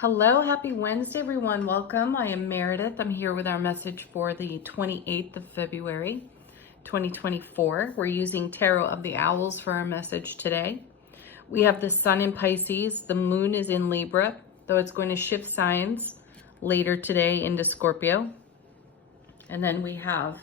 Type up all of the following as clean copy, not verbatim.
Hello, happy Wednesday, everyone. Welcome. I am Meredith. I'm here with our message for the 28th of February, 2024. We're using Tarot of the Owls for our message today. We have the Sun in Pisces. The Moon is in Libra, though it's going to shift signs later today into Scorpio. And then we have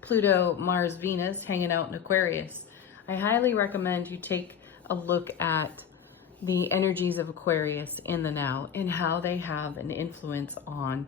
Pluto, Mars, Venus hanging out in Aquarius. I highly recommend you take a look at the energies of Aquarius in the now and how they have an influence on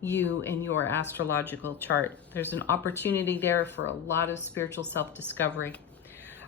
you in your astrological chart. There's an opportunity there for a lot of spiritual self-discovery.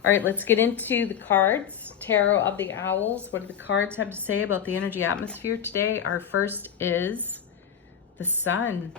All right, let's get into the cards. Tarot of the Owls. What do the cards have to say about the energy atmosphere today? Our first is the Sun.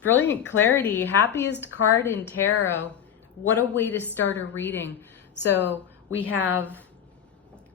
Brilliant clarity. Happiest card in tarot. What a way to start a reading. So we have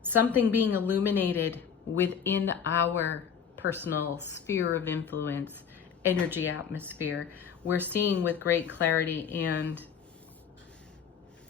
something being illuminated within our personal sphere of influence, energy atmosphere. We're seeing with great clarity, and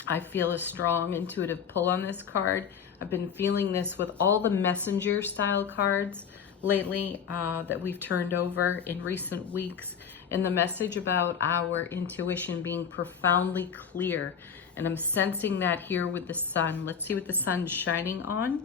I feel a strong intuitive pull on this card. I've been feeling this with all the messenger style cards lately that we've turned over in recent weeks, and the message about our intuition being profoundly clear. And I'm sensing that here with the Sun. Let's see what the Sun's shining on.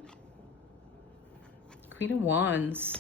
Queen of Wands.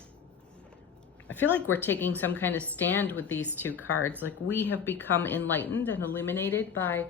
I feel like we're taking some kind of stand with these two cards. Like we have become enlightened and illuminated by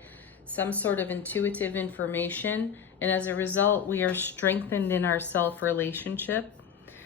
some sort of intuitive information. And as a result, we are strengthened in our self-relationship.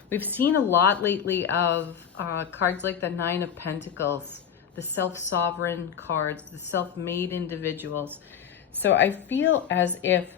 We've seen a lot lately of cards like the Nine of Pentacles, the self-sovereign cards, the self-made individuals. So I feel as if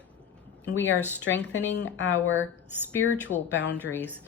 we are strengthening our spiritual boundaries,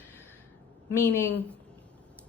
meaning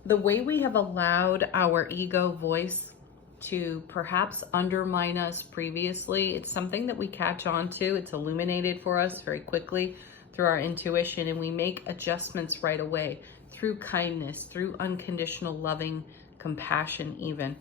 the way we have allowed our ego voice to perhaps undermine us previously, it's something that we catch on to. It's illuminated for us very quickly through our intuition, and we make adjustments right away through kindness, through unconditional loving compassion even.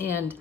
And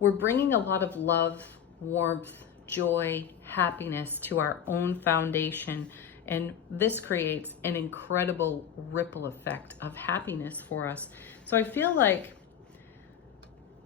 we're bringing a lot of love, warmth, joy, happiness to our own foundation. And this creates an incredible ripple effect of happiness for us. So I feel like,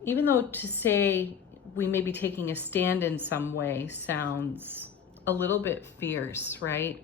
even though to say we may be taking a stand in some way sounds a little bit fierce, right?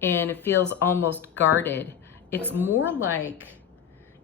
And it feels almost guarded. It's more like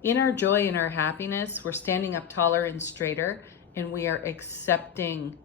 in our joy and our happiness, we're standing up taller and straighter, and we are accepting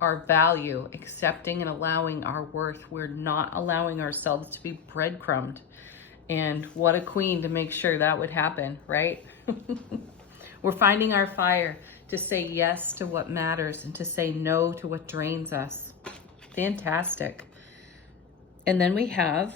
our value, accepting and allowing our worth. We're not allowing ourselves to be breadcrumbed. And what a queen to make sure that would happen, right? We're finding our fire to say yes to what matters and to say no to what drains us. Fantastic. And then we have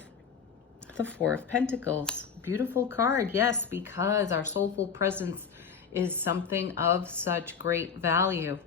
the Four of Pentacles. Beautiful card, yes, because our soulful presence is something of such great value.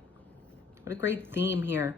What a great theme here.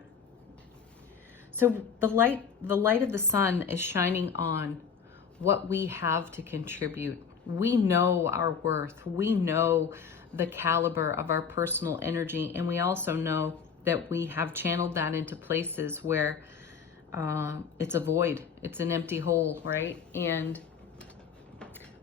So the light of the Sun is shining on what we have to contribute. We know our worth. We know the caliber of our personal energy. And we also know that we have channeled that into places where it's a void. It's an empty hole, right? And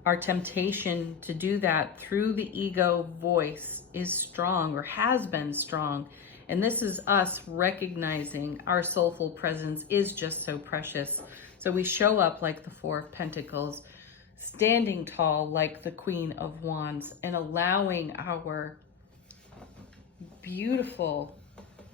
our temptation to do that through the ego voice is strong, or has been strong. And this is us recognizing our soulful presence is just so precious. So we show up like the Four of Pentacles, standing tall like the Queen of Wands, and allowing our beautiful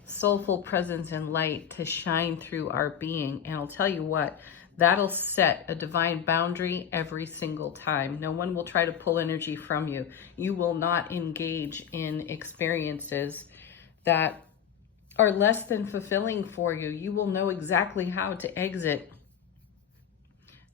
soulful presence and light to shine through our being. And I'll tell you what, that'll set a divine boundary every single time. No one will try to pull energy from you. You will not engage in experiences that are less than fulfilling for you. You will know exactly how to exit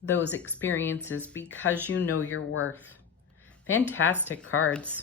those experiences because you know your worth. Fantastic cards.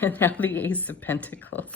And now the Ace of Pentacles.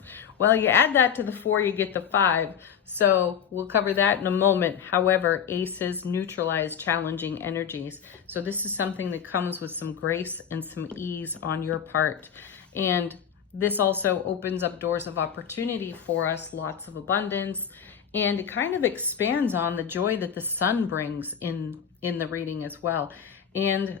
Well, you add that to the 4, you get the 5. So we'll cover that in a moment. However, aces neutralize challenging energies. So this is something that comes with some grace and some ease on your part. And this also opens up doors of opportunity for us, lots of abundance And it kind of expands on the joy that the sun brings in the reading as well. And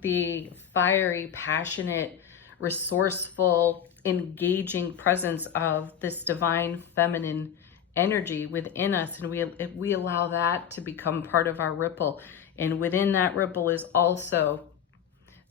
the fiery, passionate, resourceful, engaging presence of this divine feminine energy within us. And we allow that to become part of our ripple. And within that ripple is also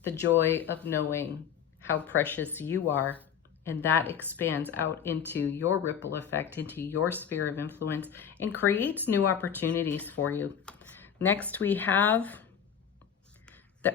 the joy of knowing how precious you are. And that expands out into your ripple effect, into your sphere of influence, and creates new opportunities for you. Next, we have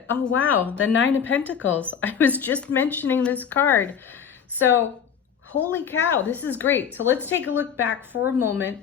oh wow, the Nine of Pentacles. I was just mentioning this card. So, holy cow, this is great. So let's take a look back for a moment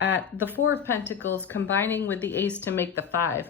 at the Four of Pentacles combining with the Ace to make the Five.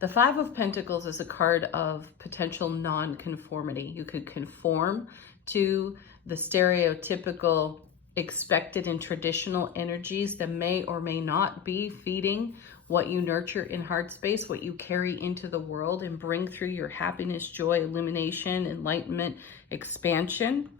The Five of Pentacles is a card of potential non-conformity. You could conform to the stereotypical expected and traditional energies that may or may not be feeding what you nurture in heart space, what you carry into the world and bring through your happiness, joy, illumination, enlightenment, expansion.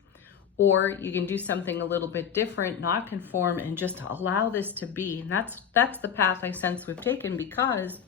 Or you can do something a little bit different, not conform, and just allow this to be. And that's the path I sense we've taken, because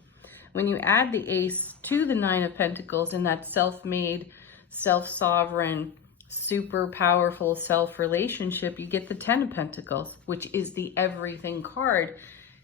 when you add the Ace to the Nine of Pentacles in that self-made, self-sovereign, super powerful self-relationship, you get the Ten of Pentacles, which is the everything card.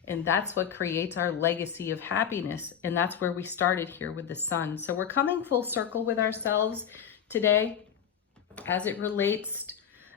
And that's what creates our legacy of happiness. And that's where we started here with the Sun. So we're coming full circle with ourselves today as it relates,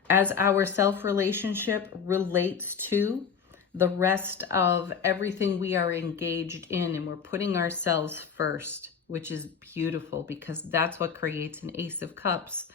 as our self-relationship relates to the rest of everything we are engaged in. And we're putting ourselves first, which is beautiful, because that's what creates an Ace of Cups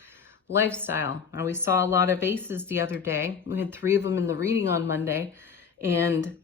lifestyle. Now, we saw a lot of aces the other day. We had 3 of them in the reading on Monday. And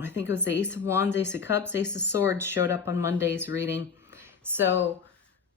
I think it was the Ace of Wands, Ace of Cups, Ace of Swords showed up on Monday's reading. So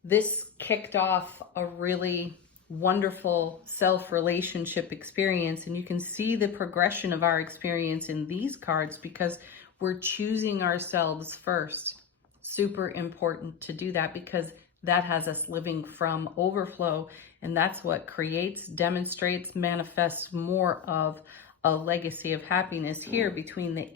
this kicked off a really wonderful self-relationship experience. And you can see the progression of our experience in these cards because we're choosing ourselves first. Super important to do that, because that has us living from overflow. And that's what creates, demonstrates, manifests more of a legacy of happiness here between the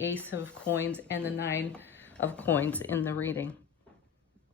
Ace of Coins and the Nine of Coins in the reading.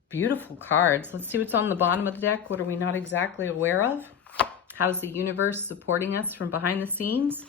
Beautiful cards. Let's see what's on the bottom of the deck. What are we not exactly aware of? How's the universe supporting us from behind the scenes?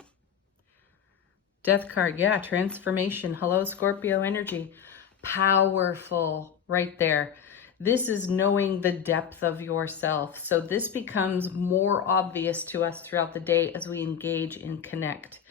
Death card. Yeah, transformation. Hello, Scorpio energy. Powerful right there. This is knowing the depth of yourself. So this becomes more obvious to us throughout the day as we engage and connect.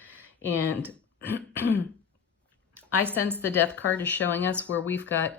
And I sense the Death card is showing us where we've got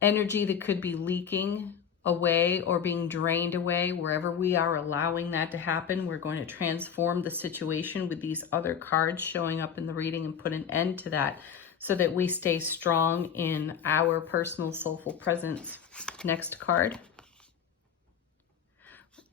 energy that could be leaking away or being drained away. Wherever we are allowing that to happen, we're going to transform the situation with these other cards showing up in the reading and put an end to that so that we stay strong in our personal soulful presence. Next card.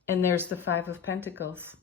And there's the Five of Pentacles.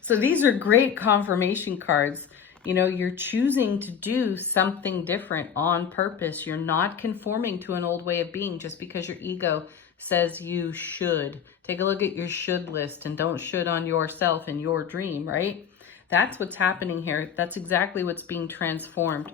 So these are great confirmation cards. You know, you're choosing to do something different on purpose. You're not conforming to an old way of being just because your ego says you should. Take a look at your should list and don't should on yourself and your dream, right? That's what's happening here. That's exactly what's being transformed.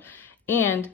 And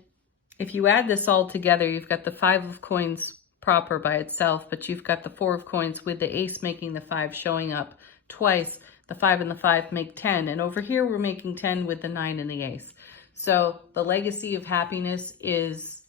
if you add this all together, you've got the Five of Coins proper by itself, but you've got the Four of Coins with the Ace making the 5 showing up twice. The 5 and the 5 make 10. And over here, we're making 10 with the 9 and the Ace. So the legacy of happiness is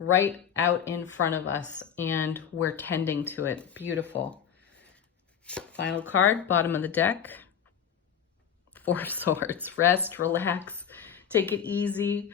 right out in front of us, and we're tending to it. Beautiful. Final card, bottom of the deck. Four of Swords. Rest, relax, take it easy.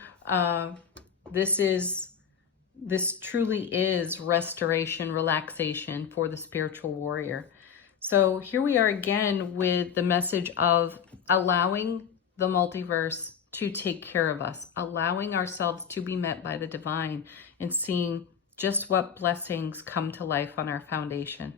This truly is restoration, relaxation for the spiritual warrior. So here we are again with the message of allowing the multiverse to take care of us, allowing ourselves to be met by the divine, and seeing just what blessings come to life on our foundation.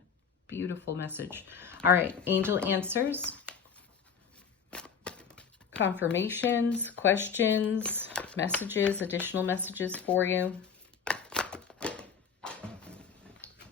Beautiful message. All right, angel answers, confirmations, questions, messages, additional messages for you.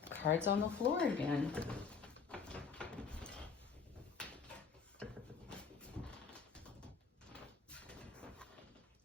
Cards on the floor again.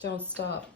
Don't stop.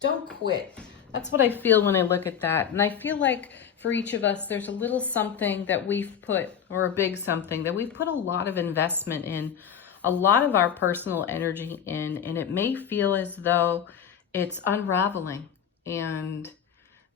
Don't quit. That's what I feel when I look at that. And I feel like for each of us, there's a little something that we've put, or a big something that we've put a lot of investment in, a lot of our personal energy in, and it may feel as though it's unraveling and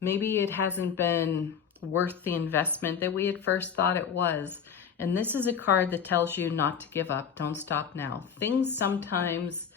maybe it hasn't been worth the investment that we at first thought it was. And this is a card that tells you not to give up. Don't stop now. Things sometimes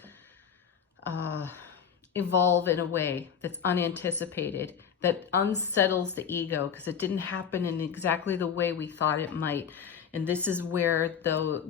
evolve in a way that's unanticipated, that unsettles the ego because it didn't happen in exactly the way we thought it might. And this is where the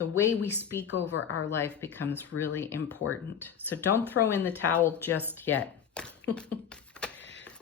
way we speak over our life becomes really important. So don't throw in the towel just yet.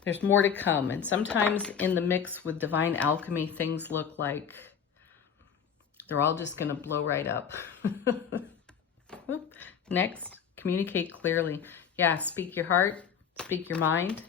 There's more to come. And sometimes in the mix with divine alchemy, things look like they're all just going to blow right up. Next, communicate clearly. Yeah, speak your heart, speak your mind,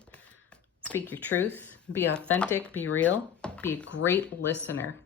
speak your truth, be authentic, be real, be a great listener.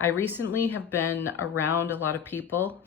I recently have been around a lot of people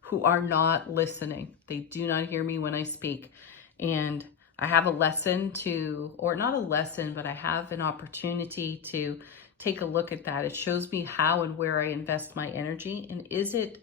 who are not listening. They do not hear me when I speak. And I have a lesson to, or not a lesson, but I have an opportunity to take a look at that. It shows me how and where I invest my energy. And is it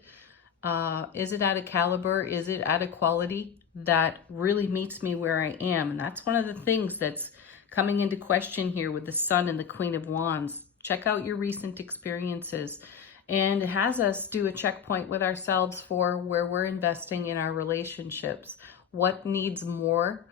at a caliber? Is it at a quality that really meets me where I am? And that's one of the things that's coming into question here with the Sun and the Queen of Wands. Check out your recent experiences. And it has us do a checkpoint with ourselves for where we're investing in our relationships. What needs more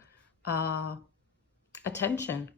attention?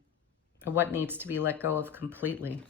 And what needs to be let go of completely?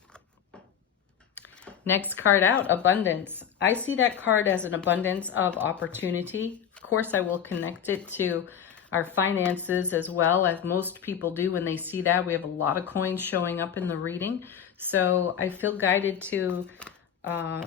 Next card out, abundance. I see that card as an abundance of opportunity. Of course, I will connect it to our finances as well, as most people do when they see that. We have a lot of coins showing up in the reading. So I feel guided to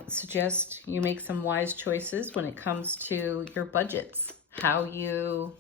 suggest you make some wise choices when it comes to your budgets, how you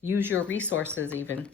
use your resources even.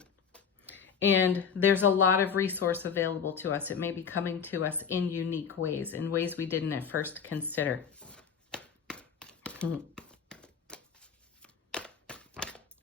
And there's a lot of resource available to us. It may be coming to us in unique ways, in ways we didn't at first consider.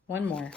One more.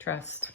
Trust.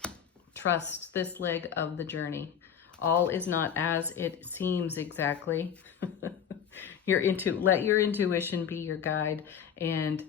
Trust this leg of the journey. All is not as it seems exactly. Let your intuition be your guide, and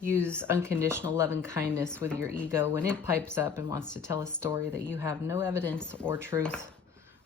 use unconditional love and kindness with your ego when it pipes up and wants to tell a story that you have no evidence or truth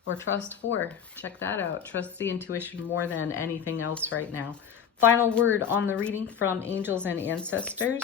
or trust for. Check that out. Trust the intuition more than anything else right now. Final word on the reading from angels and ancestors.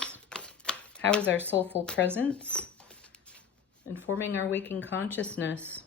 How is our soulful presence informing our waking consciousness?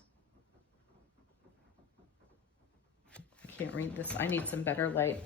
I can't read this. I need some better light.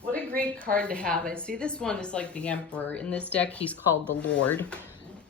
What a great card to have. I see this one is like the Emperor. In this deck, he's called the Lord.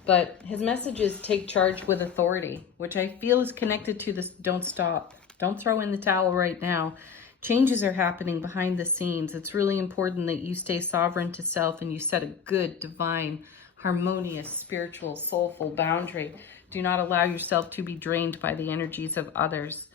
But his message is take charge with authority, which I feel is connected to this don't stop. Don't throw in the towel right now. Changes are happening behind the scenes. It's really important that you stay sovereign to self and you set a good, divine, harmonious, spiritual, soulful boundary. Do not allow yourself to be drained by the energies of others.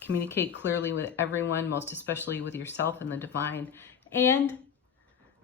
Communicate clearly with everyone, most especially with yourself and the divine. And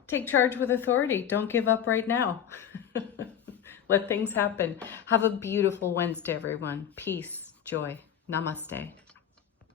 take charge with authority. Don't give up right now. Let things happen. Have a beautiful Wednesday, everyone. Peace, joy. Namaste.